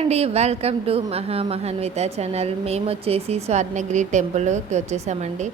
అండి, welcome to Mahanvitha channel. మేము వచ్చేసి స్వర్ణగిరి టెంపుల్కి వచ్చేసామండి.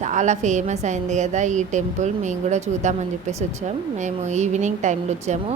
చాలా ఫేమస్ అయింది కదా ఈ టెంపుల్. మేము కూడా చూద్దామని చెప్పేసి వచ్చాము. మేము ఈవినింగ్ టైంలో వచ్చాము.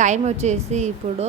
టైం వచ్చేసి ఇప్పుడు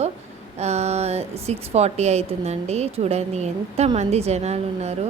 6:40 అవుతుందండి. చూడండి ఎంతమంది జనాలు ఉన్నారు.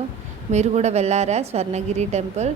మీరు కూడా వెళ్ళారా స్వర్ణగిరి టెంపుల్?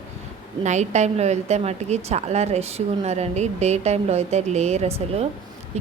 నైట్ టైంలో వెళ్తే మట్టుకి చాలా రష్గా ఉన్నారండి. డే టైంలో అయితే లేరు అసలు.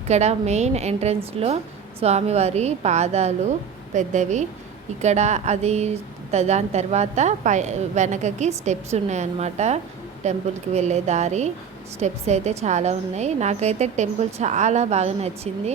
ఇక్కడ మెయిన్ ఎంట్రన్స్లో స్వామివారి పాదాలు పెద్దవి. ఇక్కడ అది దాని తర్వాత వెనకకి స్టెప్స్ ఉన్నాయన్నమాట. టెంపుల్కి వెళ్ళే దారి స్టెప్స్ అయితే చాలా ఉన్నాయి. నాకైతే టెంపుల్ చాలా బాగా నచ్చింది.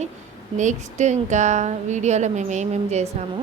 నెక్స్ట్ ఇంకా వీడియోలో మేము ఏమేమి చేసామో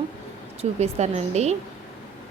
చూపిస్తానండి.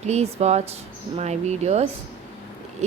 Please watch my videos.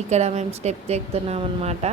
ఇక్కడ మేము స్టెప్ ఎక్కుతున్నాం అన్నమాట.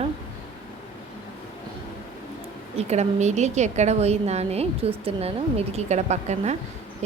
ఇక్కడ మిల్లికి ఎక్కడ పోయిందా అని చూస్తున్నాను. మిల్లికి ఇక్కడ పక్కన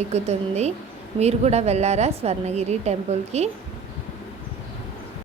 ఎక్కుతుంది. మీరు కూడా వెళ్ళారా స్వర్ణగిరి టెంపుల్కి?